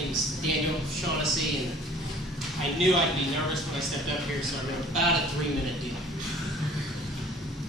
name's Daniel Shaughnessy, and I knew I'd be nervous when I stepped up here, so I wrote about a 3-minute deal.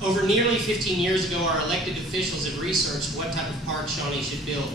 Over nearly 15 years ago, our elected officials have researched what type of park Shawnee should build.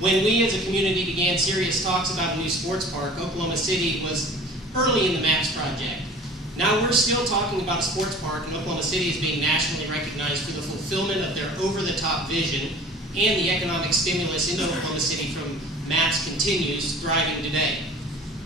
When we as a community began serious talks about a new sports park, Oklahoma City was early in the MAPS project. Now we're still talking about a sports park, and Oklahoma City is being nationally recognized for the fulfillment of their over-the-top vision, and the economic stimulus into Oklahoma City from MAPS continues thriving today.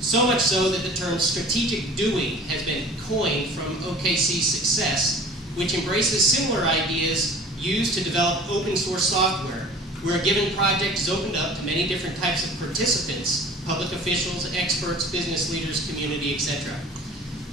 So much so that the term strategic doing has been coined from OKC Success, which embraces similar ideas used to develop open source software, where a given project is opened up to many different types of participants, public officials, experts, business leaders, community, etc.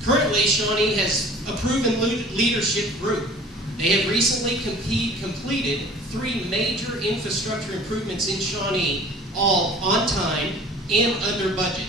Currently, Shawnee has a proven leadership group. They have recently completed 3 major infrastructure improvements in Shawnee, all on time and under budget.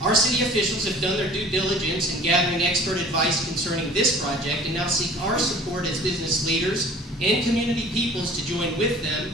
Our city officials have done their due diligence in gathering expert advice concerning this project and now seek our support as business leaders and community peoples to join with them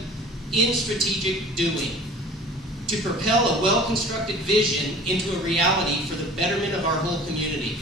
in strategic doing, to propel a well-constructed vision into a reality for the betterment of our whole community.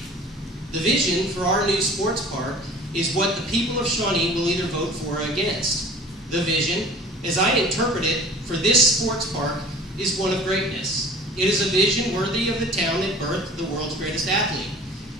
The vision for our new sports park is what the people of Shawnee will either vote for or against. The vision, as I interpret it, for this sports park is one of greatness. It is a vision worthy of the town that birthed the world's greatest athlete.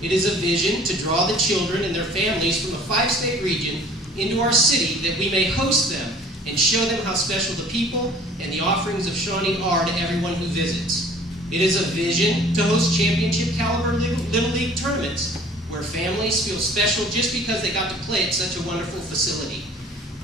It is a vision to draw the children and their families from a 5-state region into our city that we may host them and show them how special the people and the offerings of Shawnee are to everyone who visits. It is a vision to host championship caliber Little League tournaments where families feel special just because they got to play at such a wonderful facility.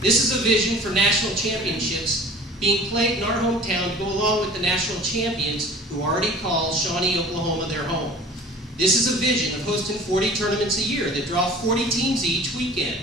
This is a vision for national championships being played in our hometown to go along with the national champions who already call Shawnee, Oklahoma their home. This is a vision of hosting 40 tournaments a year that draw 40 teams each weekend,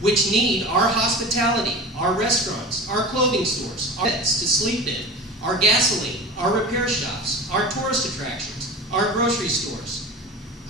which need our hospitality, our restaurants, our clothing stores, our beds to sleep in, our gasoline, our repair shops, our tourist attractions, our grocery stores.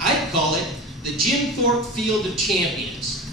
I'd call it the Jim Thorpe Field of Champions.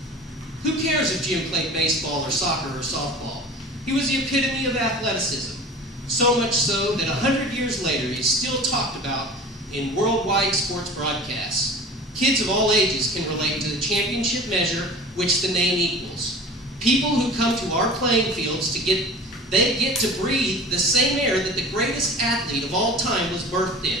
Who cares if Jim played baseball or soccer or softball? He was the epitome of athleticism, so much so that 100 years later he's still talked about in worldwide sports broadcasts. Kids of all ages can relate to the championship measure which the name equals. People who come to our playing fields they get to breathe the same air that the greatest athlete of all time was birthed in,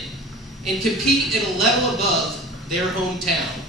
and compete at a level above their hometown.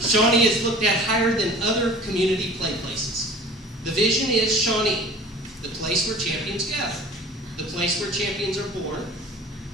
Shawnee is looked at higher than other community play places. The vision is Shawnee, the place where champions gather, the place where champions are born,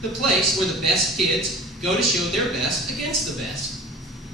the place where the best kids go to show their best against the best.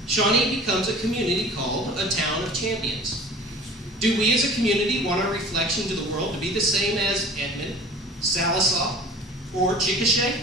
Shawnee becomes a community called a town of champions. Do we as a community want our reflection to the world to be the same as Edmond, Sallisaw, or Chickasha?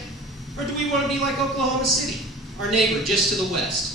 Or do we want to be like Oklahoma City, our neighbor just to the west?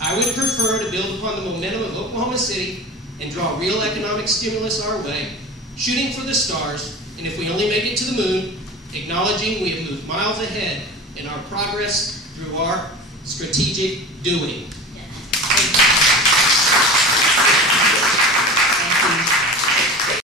I would prefer to build upon the momentum of Oklahoma City and draw real economic stimulus our way, shooting for the stars, and if we only make it to the moon, acknowledging we have moved miles ahead in our progress through our strategic doing.